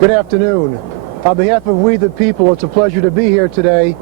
Good afternoon. On behalf of We the People, it's a pleasure to be here today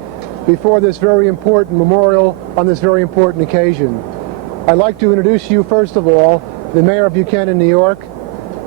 before this very important memorial on this very important occasion. I'd like to introduce you, first of all, the Mayor of Buchanan, New York.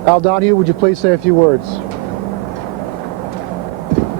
Al Donahue, would you please say a few words?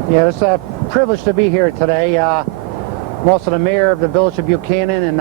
Yeah, it's a privilege to be here today. I'm also the Mayor of the Village of Buchanan and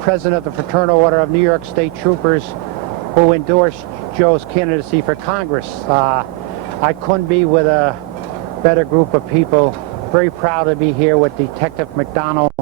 President of the Fraternal Order of New York State Troopers, who endorsed Joe's candidacy for Congress. I couldn't be with a better group of people. Very proud to be here with Detective McDonald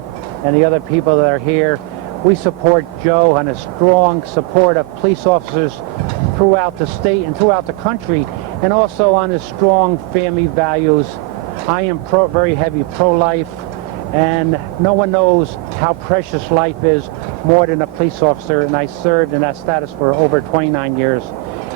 and the other people that are here. We support Joe and a strong support of police officers throughout the state and throughout the country, and also on his strong family values. I am very heavy pro-life, and no one knows how precious life is more than a police officer, and I served in that status for over 29 years.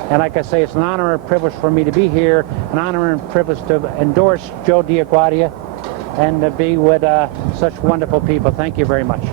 And like I say, it's an honor and privilege for me to be here, an honor and privilege to endorse Joe DioGuardi and to be with such wonderful people. Thank you very much.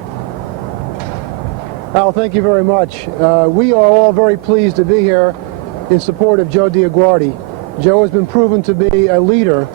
Al, thank you very much. We are all very pleased to be here in support of Joe DioGuardi. Joe has been proven to be a leader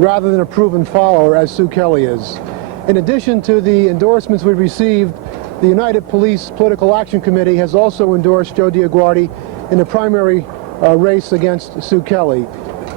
rather than a proven follower, as Sue Kelly is. In addition to the endorsements we received, the United Police Political Action Committee has also endorsed Joe DioGuardi in the primary race against Sue Kelly.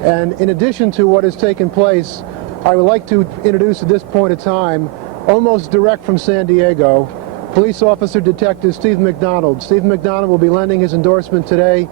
And in addition to what has taken place, I would like to introduce at this point in time, almost direct from San Diego, Police Officer Detective Steve McDonald. Steve McDonald will be lending his endorsement today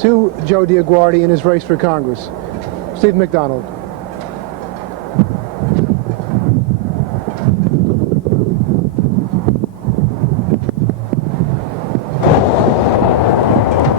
to Joe DioGuardi in his race for Congress. Steve McDonald.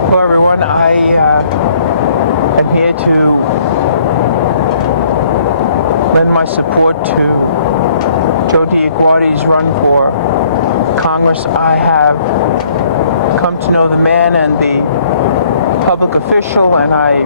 Hello everyone, I am here to lend my support to Joe DioGuardi's run for Congress. I have come to know the man and the public official, and I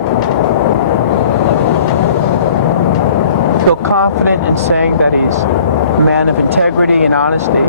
feel confident in saying that he's a man of integrity and honesty.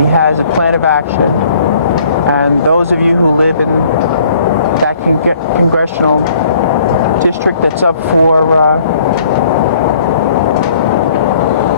He has a plan of action, and those of you who live in that congressional district that's up for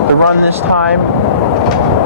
the run this time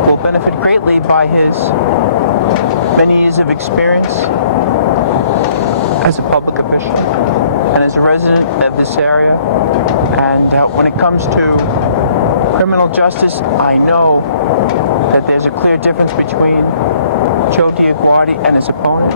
will benefit greatly by his many years of experience as a public official and as a resident of this area. And when it comes to criminal justice, I know that there's a clear difference between Joe DioGuardi and his opponent.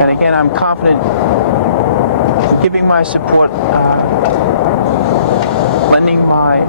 And again, I'm confident giving my support, lending my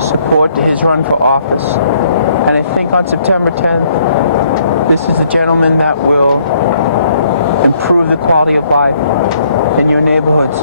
support to his run for office. And I think on September 10th, this is the gentleman that will improve the quality of life in your neighborhoods.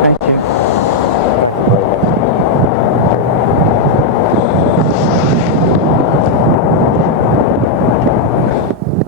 Thank you.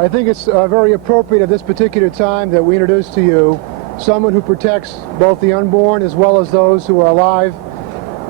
I think it's very appropriate at this particular time that we introduce to you someone who protects both the unborn as well as those who are alive.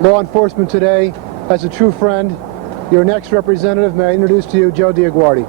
Law enforcement today as a true friend. Your next representative, may I introduce to you Joe DioGuardi.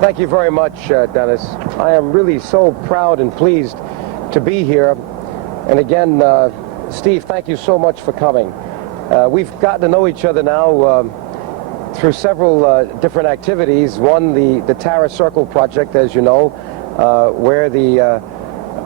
Thank you very much, Dennis. I am really so proud and pleased to be here. And again, Steve, thank you so much for coming. We've gotten to know each other now through several different activities. One, the Tara Circle Project, as you know, where the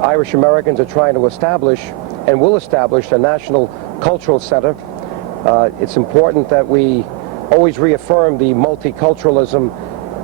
Irish Americans are trying to establish and will establish a national cultural center. It's important that we always reaffirm the multiculturalism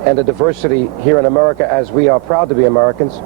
and the diversity here in America, as we are proud to be Americans.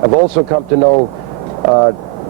I've also come to know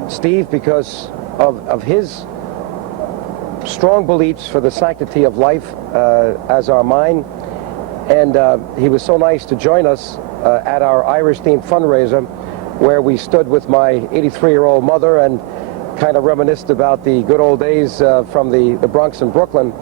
Steve because of his strong beliefs for the sanctity of life, as are mine. And he was so nice to join us at our Irish-themed fundraiser, where we stood with my 83-year-old mother and kind of reminisced about the good old days from the Bronx and Brooklyn.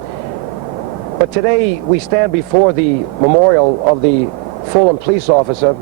But today we stand before the memorial of the fallen police officer.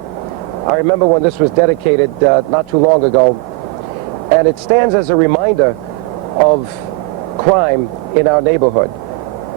I remember when this was dedicated not too long ago, and it stands as a reminder of crime in our neighborhood.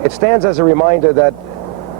It stands as a reminder that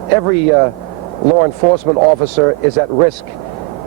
every law enforcement officer is at risk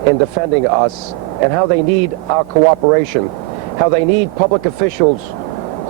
in defending us, and how they need our cooperation. how they need public officials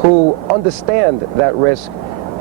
who understand that risk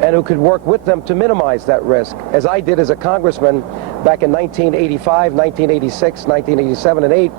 and who could work with them to minimize that risk, as I did as a congressman back in 1985, 1986, 1987, and 8,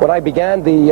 when I began the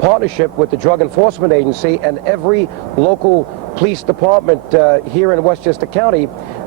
partnership with the Drug Enforcement Agency and every local police department here in Westchester County.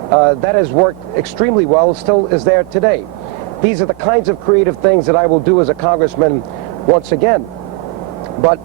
That has worked extremely well, still is there today. These are the kinds of creative things that I will do as a congressman once again. But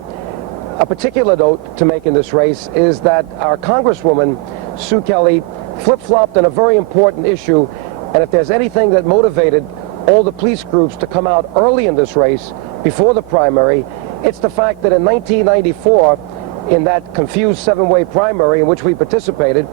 a particular note to make in this race is that our Congresswoman, Sue Kelly, flip-flopped on a very important issue, and if there's anything that motivated all the police groups to come out early in this race, before the primary, it's the fact that in 1994, in that confused seven-way primary in which we participated,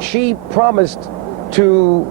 she promised to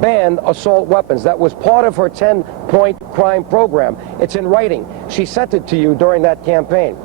ban assault weapons. That was part of her 10-point crime program. It's in writing. She sent it to you during that campaign.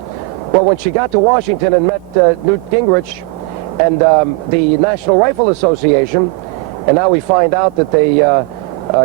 Well, when she got to Washington and met Newt Gingrich and the National Rifle Association, and now we find out that they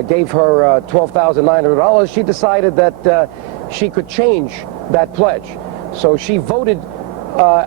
gave her $12,900, she decided that she could change that pledge. So she voted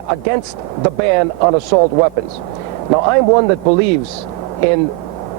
against the ban on assault weapons. Now, I'm one that believes in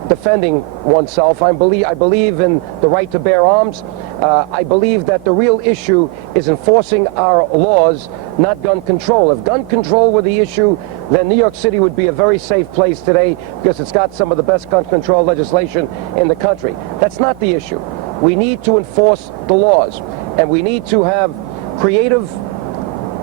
defending oneself. I believe in the right to bear arms. I believe that the real issue is enforcing our laws, not gun control. If gun control were the issue, then New York City would be a very safe place today because it's got some of the best gun control legislation in the country. That's not the issue. We need to enforce the laws, and we need to have creative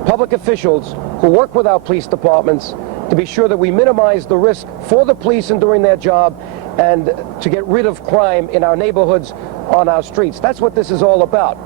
public officials who work with our police departments to be sure that we minimize the risk for the police in doing their job and to get rid of crime in our neighborhoods, on our streets. That's what this is all about.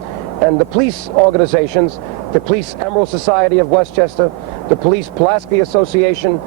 And the police organizations, the Police Emerald Society of Westchester, the Police Pulaski Association,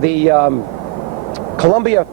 the Columbia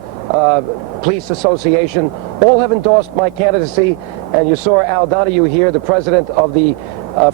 Police Association, all have endorsed my candidacy. And you saw Al Donahue here, the president of the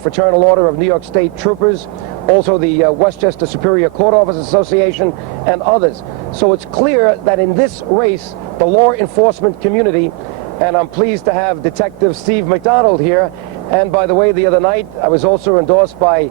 Fraternal Order of New York State Troopers, also the Westchester Superior Court Officers Association, and others. So it's clear that in this race, the law enforcement community, and I'm pleased to have Detective Steve McDonald here. And by the way, the other night, I was also endorsed by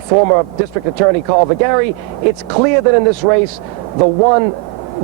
former District Attorney Carl Vigari. It's clear that in this race, the one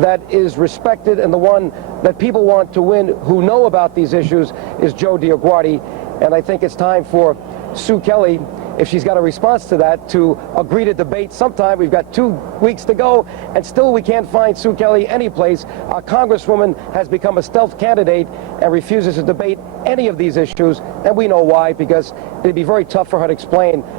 that is respected and the one that people want to win who know about these issues is Joe DioGuardi. And I think it's time for Sue Kelly, if she's got a response to that, to agree to debate sometime. We've got 2 weeks to go, and still we can't find Sue Kelly anyplace. Our Congresswoman has become a stealth candidate and refuses to debate any of these issues, and we know why, because it'd be very tough for her to explain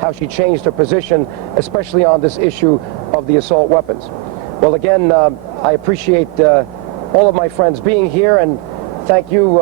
how she changed her position, especially on this issue of the assault weapons. Well, again, I appreciate all of my friends being here, and thank you,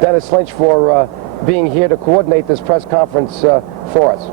Dennis Lynch, for being here to coordinate this press conference for us.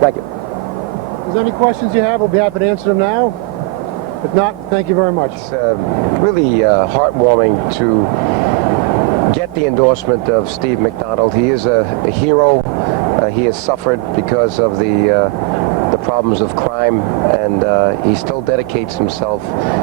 Thank you. If there's any questions you have, we'll be happy to answer them now. If not, thank you very much. It's really heartwarming to get the endorsement of Steve McDonald. He is a hero. He has suffered because of the problems of crime, and he still dedicates himself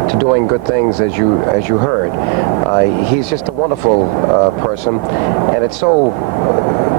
to doing good things, as you heard. He's just a wonderful person, and it's so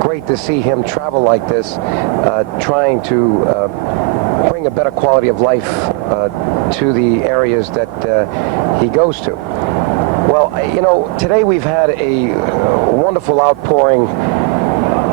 great to see him travel like this, trying to bring a better quality of life to the areas that he goes to. Well, you know, today we've had a wonderful outpouring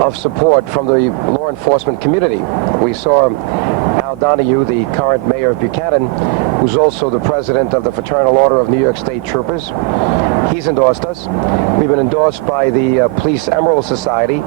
of support from the law enforcement community. We saw Al Donahue, the current mayor of Buchanan, who's also the president of the Fraternal Order of New York State Troopers. He's endorsed us. We've been endorsed by the Police Emerald Society,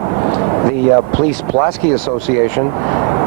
the Police Pulaski Association,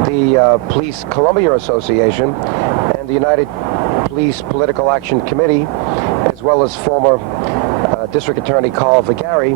the Police Columbia Association, and the United Police Political Action Committee, as well as former District Attorney Carl Vigari,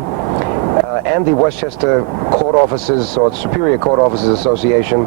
and the Westchester Court Officers, or Superior Court Officers Association,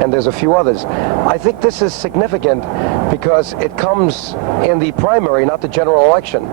and there's a few others. I think this is significant because it comes in the primary, not the general election.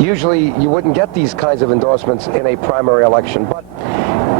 Usually you wouldn't get these kinds of endorsements in a primary election, but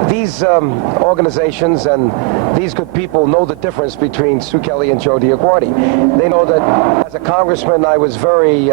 these organizations and these good people know the difference between Sue Kelly and Joe DioGuardi. They know that as a congressman I was very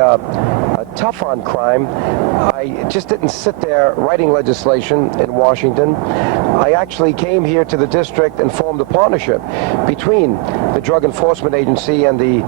tough on crime. I just didn't sit there writing legislation in Washington. I actually came here to the district and formed a partnership between the Drug Enforcement Agency and the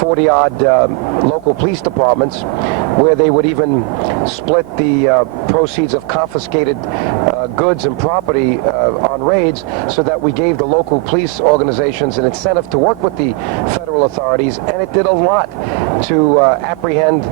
40-odd local police departments, where they would even split the proceeds of confiscated goods and property on raids, so that we gave the local police organizations an incentive to work with the federal authorities, and it did a lot to apprehend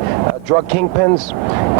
drug kingpins,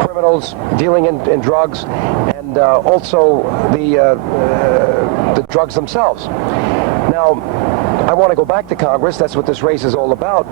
criminals dealing in drugs, and also the drugs themselves. Now, I want to go back to Congress. That's what this race is all about.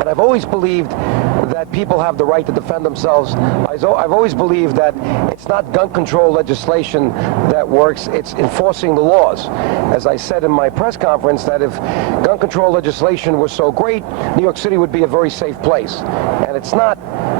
And I've always believed that people have the right to defend themselves. I've always believed that it's not gun control legislation that works, it's enforcing the laws. As I said in my press conference, that if gun control legislation was so great, New York City would be a very safe place. And it's not,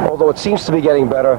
although it seems to be getting better.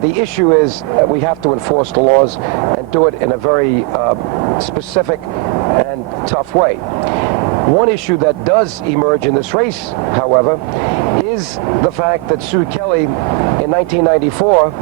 The issue is that we have to enforce the laws and do it in a very specific and tough way. One issue that does emerge in this race, however, is the fact that Sue Kelly in 1994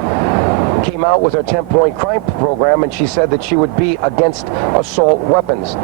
came out with her 10-point crime program, and she said that she would be against assault weapons.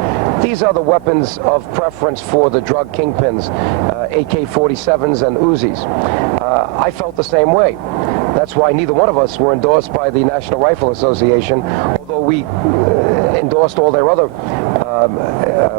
These are the weapons of preference for the drug kingpins, AK-47s and Uzis. I felt the same way. That's why neither one of us were endorsed by the National Rifle Association, although we endorsed all their other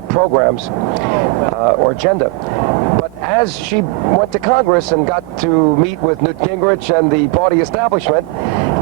programs or agenda. But as she went to Congress and got to meet with Newt Gingrich and the party establishment,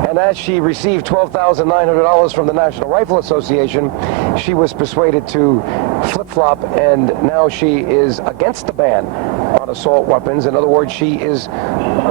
and as she received $12,900 from the National Rifle Association, she was persuaded to flip-flop, and now she is against the ban on assault weapons. In other words, she is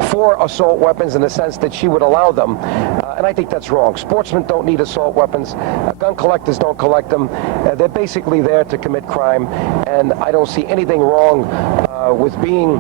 for assault weapons in the sense that she would allow them. And I think that's wrong. Sportsmen don't need assault weapons. Gun collectors don't collect them. They're basically there to commit crime. And I don't see anything wrong with being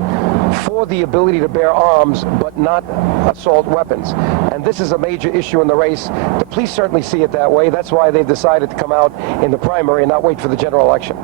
for the ability to bear arms, but not assault weapons. And this is a major issue in the race. The police certainly see it that way. That's why they've decided to come out in the primary and not wait for the general election.